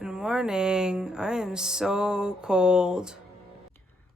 Good morning. I am so cold.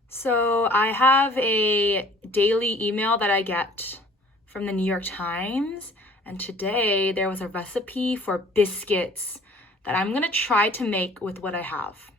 So I have a daily email that I get from the New York Times, and today there was a recipe for biscuits that I'm gonna try to make with what I have.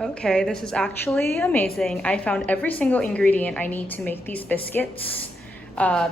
Okay, this is actually amazing. I found every single ingredient I need to make these biscuits.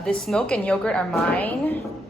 This milk and yogurt are mine.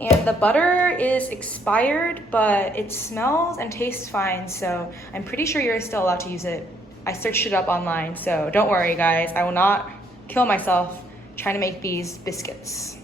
And the butter is expired, but it smells and tastes fine, so I'm pretty sure you're still allowed to use it. I searched it up online, so don't worry guys, I will not kill myself trying to make these biscuits.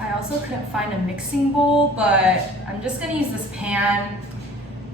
I also couldn't find a mixing bowl, but I'm just gonna use this pan,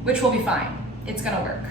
which will be fine. It's gonna work.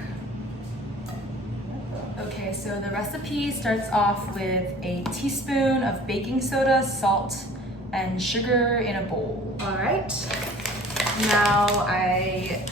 Okay, so the recipe starts off with a teaspoon of baking soda, salt, and sugar in a bowl. All right, now I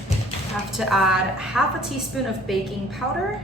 have to add half a teaspoon of baking powder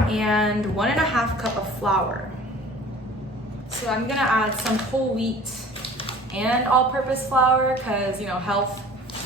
and 1.5 cups of flour. So I'm gonna add some whole wheat and all-purpose flour because, you know, health.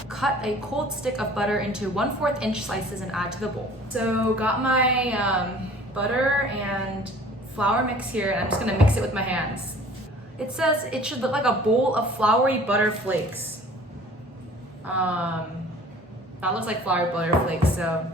Cut a cold stick of butter into 1/4 inch slices and add to the bowl. So got my butter and flour mix here, and I'm just gonna mix it with my hands. It says it should look like a bowl of floury butter flakes. That looks like floury butter flakes, so.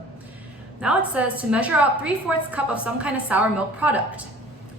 Now it says to measure out 3/4 cup of some kind of sour milk product.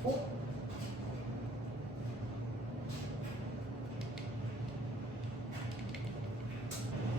Oh.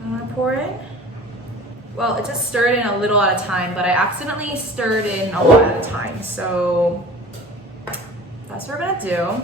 I'm gonna pour in. Well, it just stirred in a little at a time, but I accidentally stirred in a lot at a time, so that's what we're gonna do.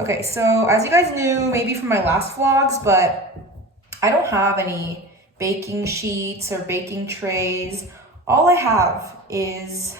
Okay, so as you guys knew, maybe from my last vlogs, but I don't have any baking sheets or baking trays. All I have is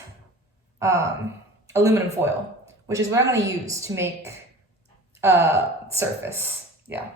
aluminum foil, which is what I'm gonna use to make a surface, yeah.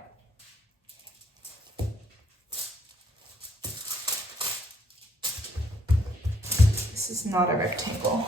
This is not a rectangle.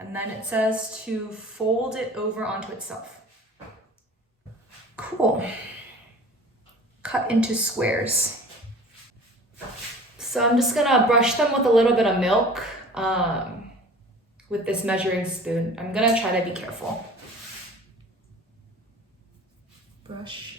And then it says to fold it over onto itself. Cool. Cut into squares. So I'm just gonna brush them with a little bit of milk with this measuring spoon. I'm gonna try to be careful. Brush,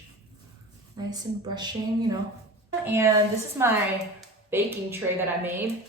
nice and brushing, you know. And this is my baking tray that I made.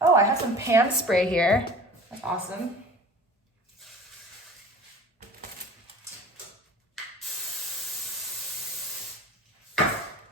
Oh, I have some pan spray here. That's awesome.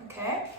Okay.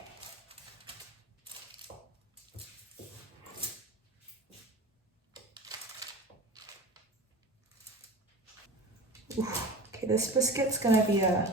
Ooh, okay, this biscuit's gonna be a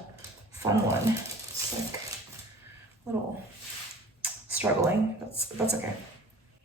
fun one. It's like a little struggling. That's okay.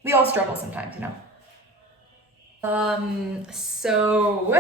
We all struggle sometimes, you know. So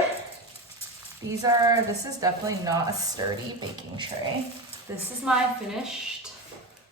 this is definitely not a sturdy baking tray. This is my finished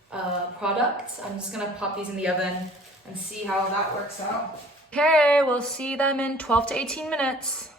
product. I'm just gonna pop these in the oven and see how that works out. Okay, we'll see them in 12 to 18 minutes.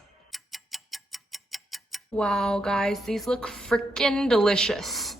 Wow, guys, these look freaking delicious.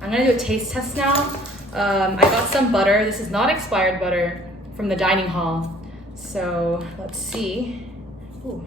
I'm gonna do a taste test now. I got some butter. This is not expired butter from the dining hall. So let's see. Ooh.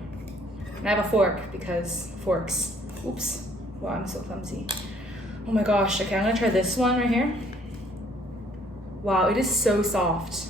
And I have a fork because forks. Oops. Wow, I'm so clumsy. Oh my gosh. Okay, I'm gonna try this one right here. Wow, it is so soft.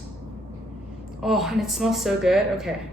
Oh, and it smells so good. Okay.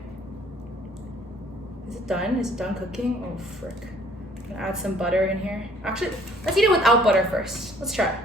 Is it done? Is it done cooking? Oh, frick. I'm gonna add some butter in here. Actually, let's eat it without butter first. Let's try.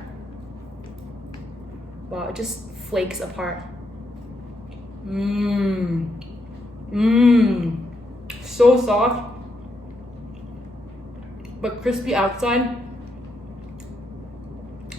Wow, it just flakes apart. So soft, but crispy outside.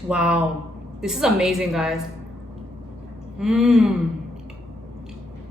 Wow, this is amazing, guys.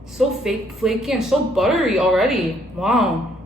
So flaky and so buttery already. Wow.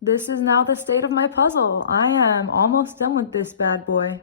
This is now the state of my puzzle. I am almost done with this bad boy.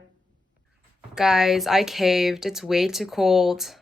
Guys, I caved. It's way too cold.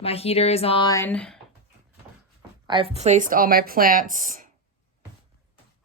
My heater is on. I've placed all my plants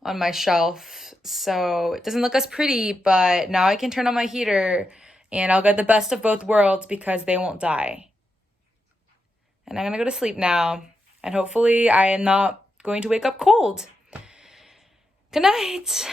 on my shelf. So it doesn't look as pretty, but now I can turn on my heater and I'll get the best of both worlds because they won't die. And I'm gonna go to sleep now. And hopefully I am not going to wake up cold. Good night.